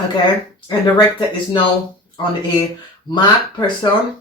Okay, and the rector is now on a mark person,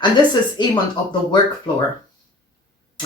and this is iemand op de workfloor.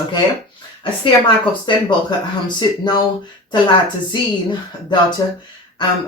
Oké, een steermaker op Stenbock zit nou te laten zien dat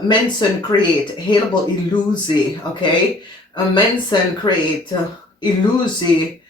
mensen creëren een heleboel illusie. Oké, mensen creëren illusie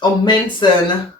om mensen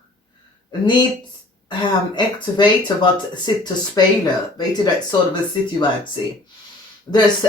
niet echt te weten wat zit te spelen. Weet je, dat soort van situatie. Dus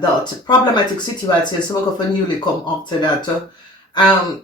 dat problematische situatie, sommige van jullie komen achter dat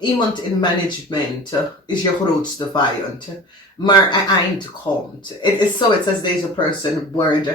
iemand in management is je grootste vijand. Maar een eind komt. Het is zoiets als deze persoon wordt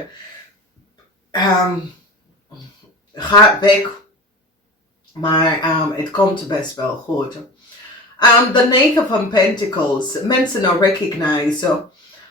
gaat weg. Maar het komt best wel goed. The 9 van Pentacles. Mensen nou recognize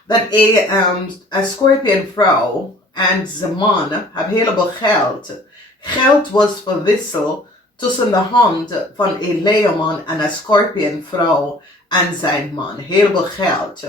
dat een Scorpion vrouw en zijn man hebben heleboel geld. Geld was verwisseld tussen de hand van een leeuwman en een Scorpion vrouw en zijn man. Heleboel geld.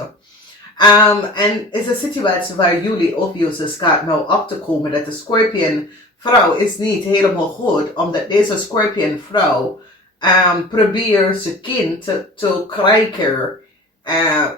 En is een situatie waar jullie OPHIUCHUS gaat nou op te komen dat de Scorpion vrouw is niet helemaal goed, omdat deze Scorpion vrouw probeert zijn kind te krijgen.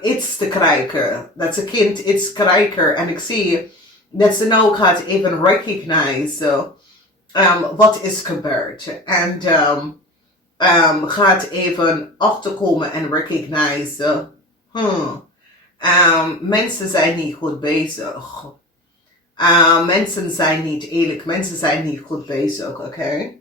Iets te krijgen. Dat zijn kind iets krijgen. En ik zie dat ze nou gaat even recognize wat is gebeurd. En gaat even achterkomen en recognize. Mensen zijn niet goed bezig. Mensen zijn niet eerlijk. Mensen zijn niet goed bezig. Oké?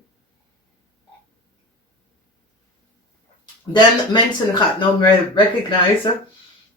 Dan mensen gaan nou meer recognize.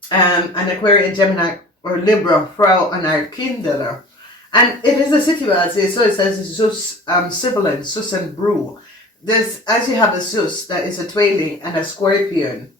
En ik weer in Gemini or Libra vrouw en haar kinderen. En het is een situatie zoals zus, sibling, zus en broer. Dus als je hebt een zus, dat is een tweeling en een Scorpion.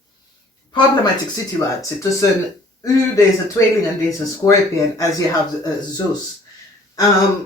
Problematische situatie tussen u, deze tweeling en deze Scorpion, als je hebt een zus.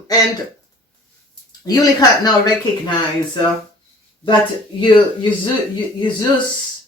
En jullie gaan nou recognize dat je zus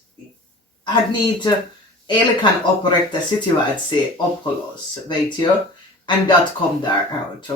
had niet eerlijk en oprechte situatie opgelost, weet je. En dat komt daaruit.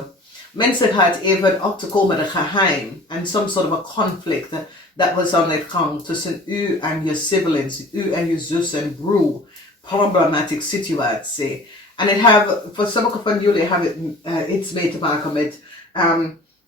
Mensen gaan even op te komen de geheim en some sort of a conflict dat was aan de gang tussen u en je siblings, u en je zus en broer. Problematic situatie. En het heeft, voor sommige van jullie hebben iets mee te maken met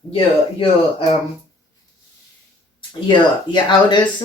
je ouders.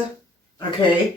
Oké.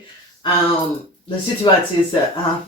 De situatie is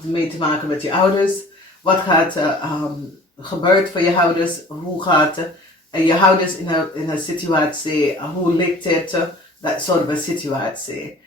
mee te maken met je ouders. Wat gaat gebeurt voor je ouders? Hoe gaat je ouders in een situatie? Hoe ligt het? Dat soort van situatie.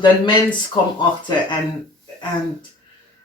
De mens komt achter en het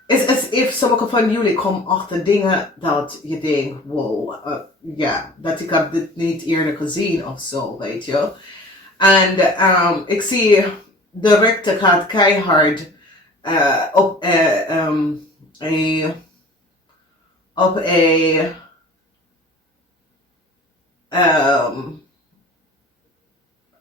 is alsof sommige van jullie komen achter dingen dat je denkt, wow, ja, dat ik heb dit niet eerder gezien of zo, weet je. En ik zie de rechter gaat keihard op een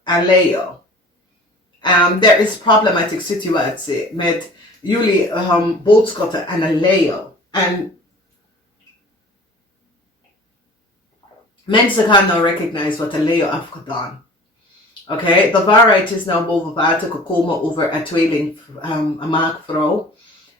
Leo. Er is problematische situatie met jullie boodschappen en een Leo. En mensen gaan nou recognize wat een Leo heeft gedaan. Oké, de waarheid is nou boven water gekomen over een tweeling, een maakvrouw.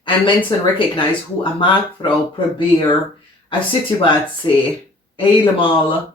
En mensen recognize hoe een maakvrouw probeert een situatie helemaal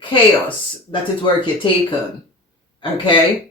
chaos, dat het wordt geteken. Oké?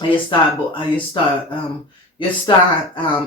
En je staat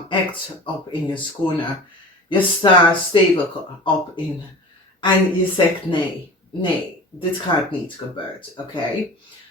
echt op in je schoenen. Je staat stevig op in. En je zegt nee, dit gaat niet gebeuren. Oké?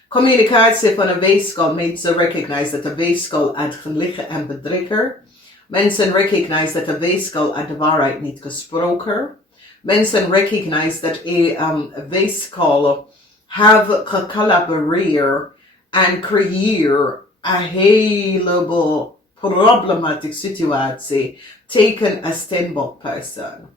Communicatie van een weegschaal mensen recognize dat de weegschaal uit liggen en bedrieger. Mensen recognize dat de weegschaal uit de waarheid niet gesproken. Mensen recognize dat een weegschaal hebben gecollaboreerd en creëer een heleboel problematische situatie tegen een Stenbock persoon.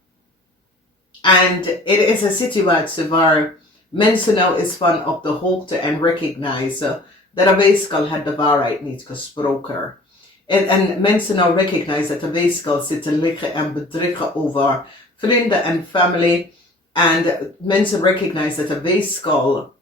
En het is een situatie waar mensen nou is van op de hoogte en recognize dat een weegschaal had de waarheid niet gesproken. En mensen nou recognize dat de weeskal zit te liggen en bedriegen over vrienden en familie. En mensen recognize dat de weeskal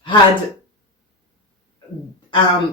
had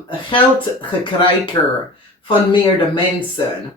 geld gekregen van meerdere mensen.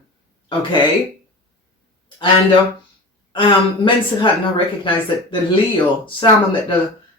Oké? En mensen gaan nou recognize dat de Leo samen met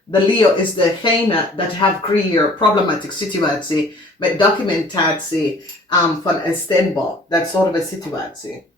de Leo is degene dat heeft creëer problematische situatie met documentatie van een steenbok. Dat soort van situatie.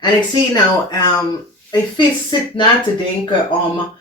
En ik zie nou, een vis zit na te denken om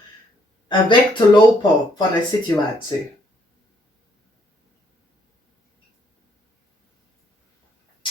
weg te lopen van een situatie.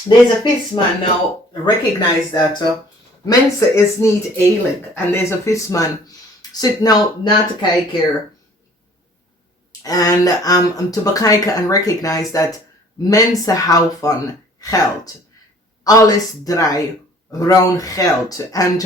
Deze visman nou recognize dat mensen is niet eerlijk. En deze visman zit nou na te kijken en om te bekijken en recognize dat mensen houden van geld. Alles draait rond geld. En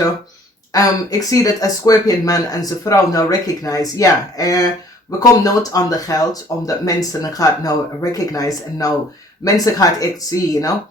ik zie dat een Scorpion man en zijn vrouw nou recognize, ja, we komen nooit aan de geld, omdat mensen gaat nou recognize en nou mensen gaat echt zien, you know.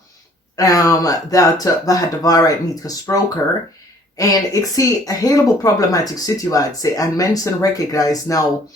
Dat we hadden de waarheid niet gesproken. En ik zie een heleboel problematische situatie. En mensen recognize nou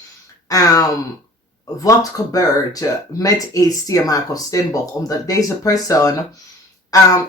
wat gebeurt met een stiermaker of steenbok. Omdat deze persoon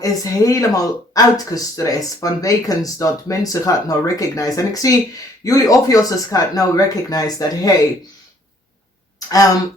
is helemaal uitgestrest vanwege dat mensen gaat nou recognize. En ik zie jullie OPHIUCHUS gaat nou recognize dat hey,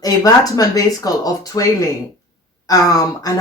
een waterman weeskal of tweeling en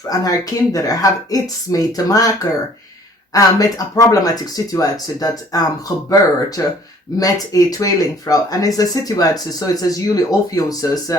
haar kinderen hebben iets mee te maken met een problematische situatie dat gebeurt met een tweelingvrouw. En is een situatie zoals jullie OPHIUCHUS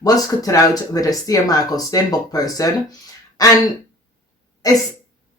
was getrouwd met een stiermaker steenbok persoon. En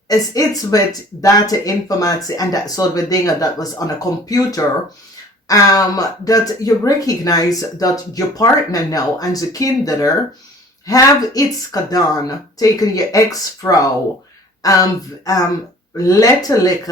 is iets met data-informatie en dat soort van dingen dat was aan een computer. Dat je recognize dat je partner nou en zijn kinderen hebben iets gedaan tegen je ex-vrouw. Letterlijk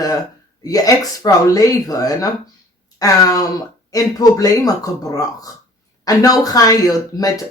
je ex-vrouw leven in problemen gebracht. En nou ga je met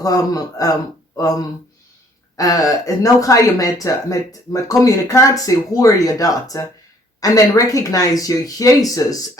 nou ga je met communicatie hoor je dat. En dan recognize je Jezus.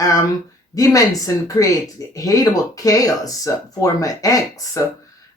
Die mensen creëren helemaal chaos voor mijn ex.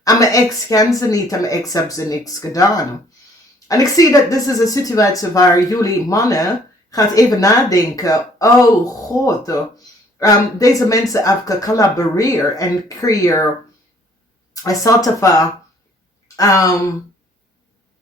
En mijn ex kent ze niet en mijn ex hebben ze niks gedaan. En ik zie dat dit is een situatie waar jullie mannen gaat even nadenken. Oh God. Deze mensen hebben gecollaboreerd en creëren een soort van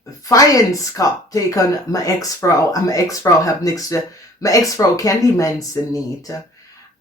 vijandschap tegen mijn ex-vrouw. En mijn ex-vrouw heeft niks te... Mijn ex-vrouw kent die mensen niet.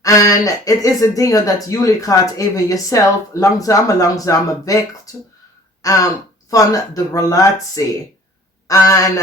En het is een ding dat jullie gaat even jezelf langzamer wekt van de relatie. En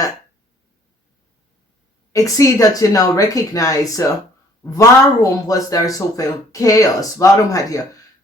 ik zie dat je nou recognize waarom was daar zoveel chaos? Waarom had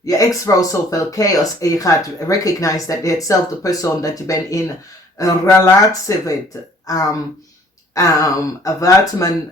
je ex-vrouw zoveel chaos? En je gaat recognize dat je hetzelfde persoon dat je bent in een relatie met. Een waterman,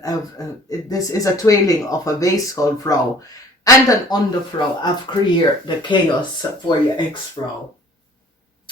this is een tweeling of een weeskaalvrouw. En een ondervrouw afcreëert de chaos voor je ex-vrouw.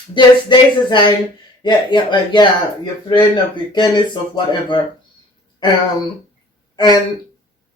Dus deze zijn, je vriend of je kennis of whatever. En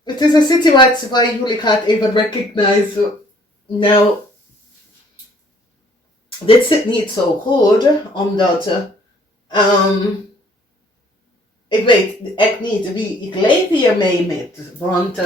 het is een situatie waar jullie gaat even recognize. Nou, dit zit niet zo goed, omdat ik weet echt niet wie ik leef hiermee met. Want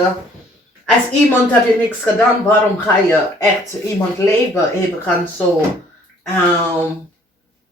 als iemand had je niks gedaan, waarom ga je echt iemand leven even gaan zo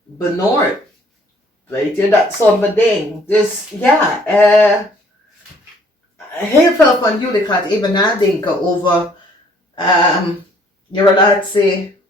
benoord? Weet je, dat soort van ding. Dus ja, heel veel van jullie gaat even nadenken over je relatie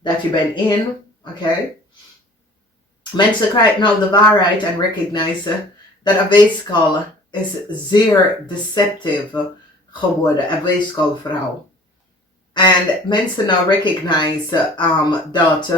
dat je bent in. Oké. Mensen krijgen nou de waarheid en recognize dat een weeskal is zeer deceptief geworden, een weeskaalvrouw. En mensen nou recognize dat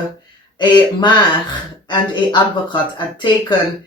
een maag en een advocaat teken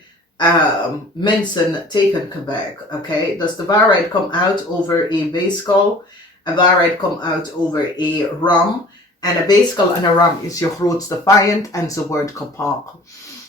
mensen tegengewerkt. Oké, dus de waarheid komt uit over een weeskal, de waarheid komt uit over een ram. En een weeskal en een ram is je grootste vijand en ze wordt gepakt.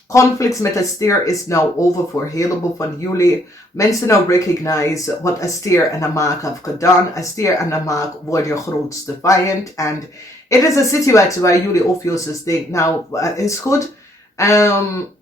Conflicts met een stier is nou over voor een heleboel van jullie. Mensen nou recognize wat een stier en een maag heeft gedaan. Een stier en een maag wordt je grootste vijand. En het is een situatie waar jullie OPHIUCHUS denken, nou, is goed.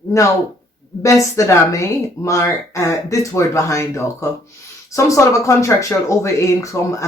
Nou, beste daarmee, maar dit wordt behind. Some sort of a contractual overeenkomst,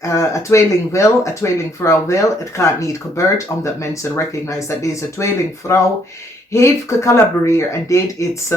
een tweeling wil, een tweelingvrouw wil. Het gaat niet gebeuren, omdat mensen recognize dat deze tweelingvrouw heeft gecollaboreerd en deed iets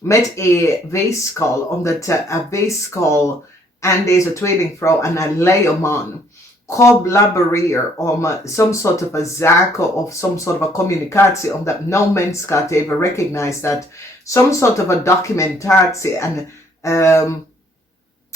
met een weeskal, omdat een weeskal en deze tweelingvrouw en een leerman collaboreren om some sort of a zaken of some sort of a communicatie, omdat nou mensen gaat even recognize dat some sort of a documentatie en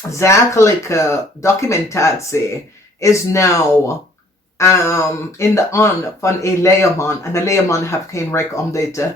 zakelijke documentatie is nou in de hand van een leerman. En de leerman heeft geen recht om dit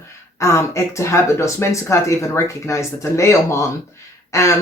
echt te hebben. Dus mensen gaan even recognize dat de leerman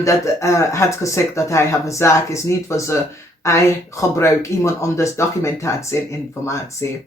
dat had gezegd dat hij een zaak is niet voor ze. Hij gebruikt iemand om dus documentatie en informatie.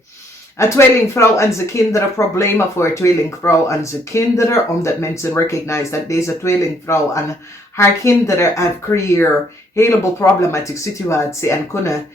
Een tweelingvrouw en zijn kinderen, problemen voor een tweelingvrouw en zijn kinderen, omdat mensen recognize dat deze tweelingvrouw en haar kinderen have creëerd een heleboel problematische situatie en kunnen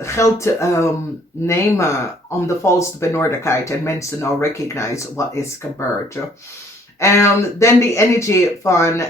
geld nemen om de volste benordelijkheid en mensen nou recognize wat is gebeurd. Dan de energie van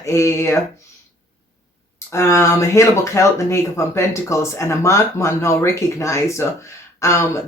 een heleboel geld, de 9 van Pentacles en een maagman nou recognize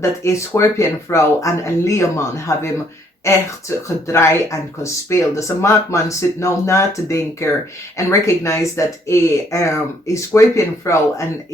dat een schorpionvrouw en een leerman hebben hem echt gedraaid en gespeeld. Dus een maagman zit nou na te denken en recognize dat een schorpionvrouw en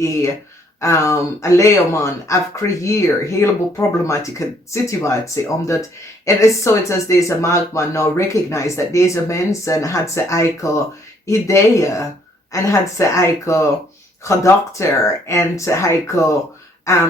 een leerman have creëerd een heleboel problematische situatie, omdat het is zoiets als deze maagman nou recognize dat deze mensen had zijn eigen ideeën en had zijn eigen gedachten en zijn eigen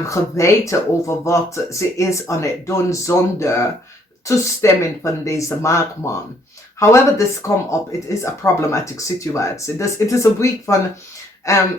geweten over wat ze is aan het doen zonder toestemming van deze maagman. However this come up, it is a problematic situatie. Dus het is een week van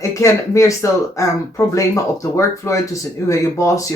ik ken meestal problemen op de workfloor tussen u en je boss,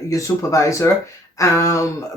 je supervisor.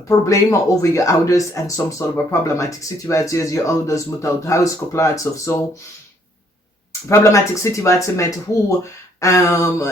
Problemen over je ouders en some sort of a problematic situatie. Je ouders moeten uit huis geplaatst of zo. Problematic situatie met hoe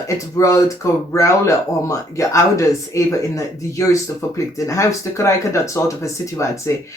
het wordt geruilen om je ouders even in de juiste verplichting in huis te krijgen. Dat soort van situatie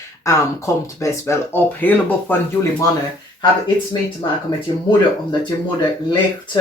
komt best wel op. Heel veel van jullie mannen hebben iets mee te maken met je moeder, omdat je moeder ligt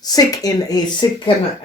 ziek in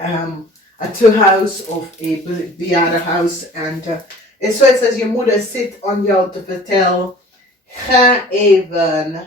een tehuis of een bejaardenhuis. En het is zoals als je moeder zit aan jou te vertellen, ga even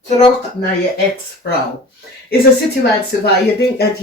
terug naar je ex-vrouw. Is een situatie waar je denkt dat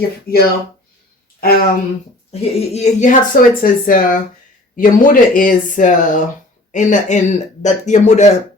je hebt zoiets als je moeder is dat je moeder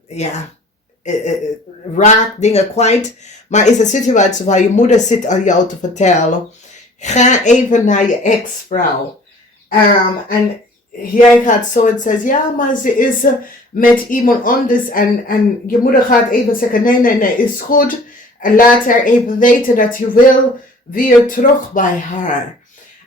raakt dingen kwijt, maar is een situatie waar je moeder zit aan jou te vertellen, ga even naar je ex-vrouw. En jij gaat zoiets zeggen, ja, maar ze is met iemand anders en je moeder gaat even zeggen, nee, is goed. En laat haar even weten dat je wil weer terug bij haar.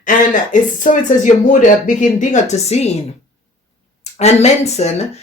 En is zoiets als je moeder begint dingen te zien. En mensen,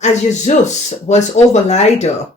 als je zus was overlijden,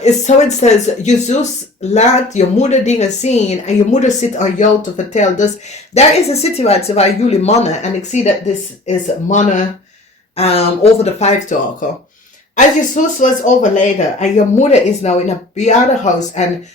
is zoiets als je zus laat je moeder dingen zien en je moeder zit aan jou te vertellen. Dus daar is een situatie waar jullie mannen, en ik zie dat dit is mannen over de 50. Als je zus was overleden en je moeder is nou in een bejaardenhuis en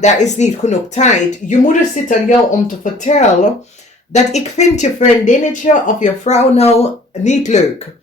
daar is niet genoeg tijd. Je moeder zit aan jou om te vertellen dat ik vind je vriendinnetje of je vrouw nou niet leuk.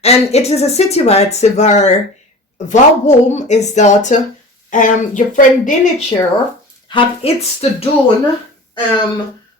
En het is een situatie waarom is dat je vriendinnetje heeft iets te doen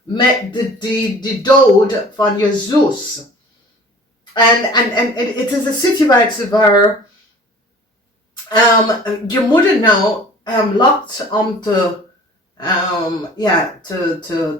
met de dood van je zus. En het is een situatie waar je moeder nou lacht om te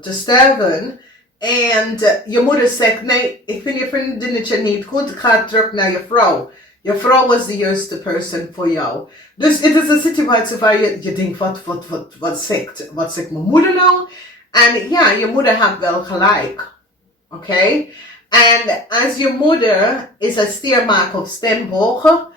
sterven. En je moeder zegt, nee, ik vind je vriendinnetje niet goed, ga terug naar je vrouw. Je vrouw was de juiste person voor jou. Dus het is een situatie waar je denkt, wat zegt mijn moeder nou? En ja, je moeder had wel gelijk. Oké? En als je moeder is een stiermaker of stembogen,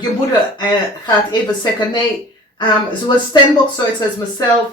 je moeder gaat even zeggen, nee, zoals stembok, zoiets als mezelf,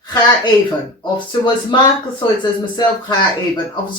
ga even. Of ze was maken, zoiets als mezelf, ga even. Of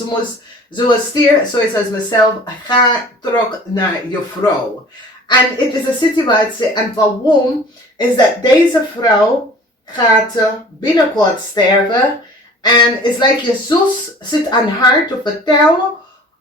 ze was stier, zoiets als mezelf, ga terug naar je vrouw. En het is een situatie, en waarom is dat deze vrouw gaat binnenkort sterven. En it's like je zus zit aan haar te vertellen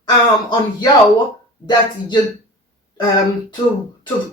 aan jou dat je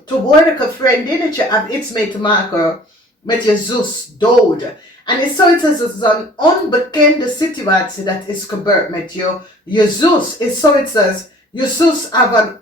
toekomstige vriendinnetje had iets mee te maken met je zus dood. En het is zoiets als een onbekende situatie dat is gebeurd met je. Je zus is zoiets als je zus had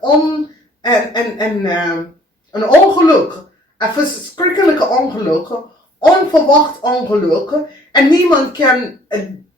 een ongeluk. Een verschrikkelijke ongeluk. Onverwacht ongeluk. En niemand kan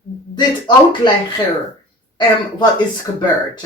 dit uitleggen wat is gebeurd.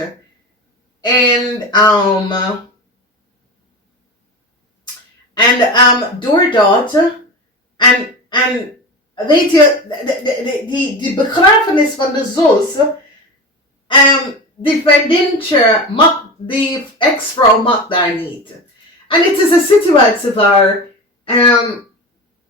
En doordat en weet je, die begrafenis van de zus, die vriendinnetje die ex-vrouw mag daar niet. En het is een situatie waar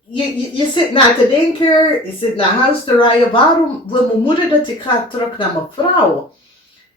je zit na te denken, je zit naar huis te rijden, waarom wil mijn moeder dat ik ga terug naar mijn vrouw?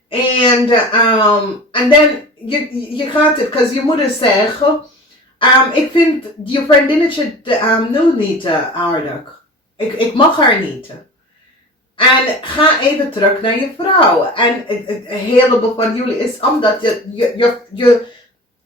En dan je gaat het, because je moeder zegt, ik vind je vriendinnetje nu niet aardig. Ik mag haar niet. En ga even terug naar je vrouw. En het heleboel van jullie is omdat je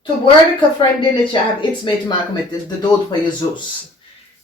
toekomstige vriendinnetje heeft iets mee te maken met de dood van je zus.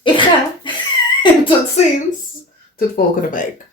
Ik ga. En tot ziens. Tot volgende week.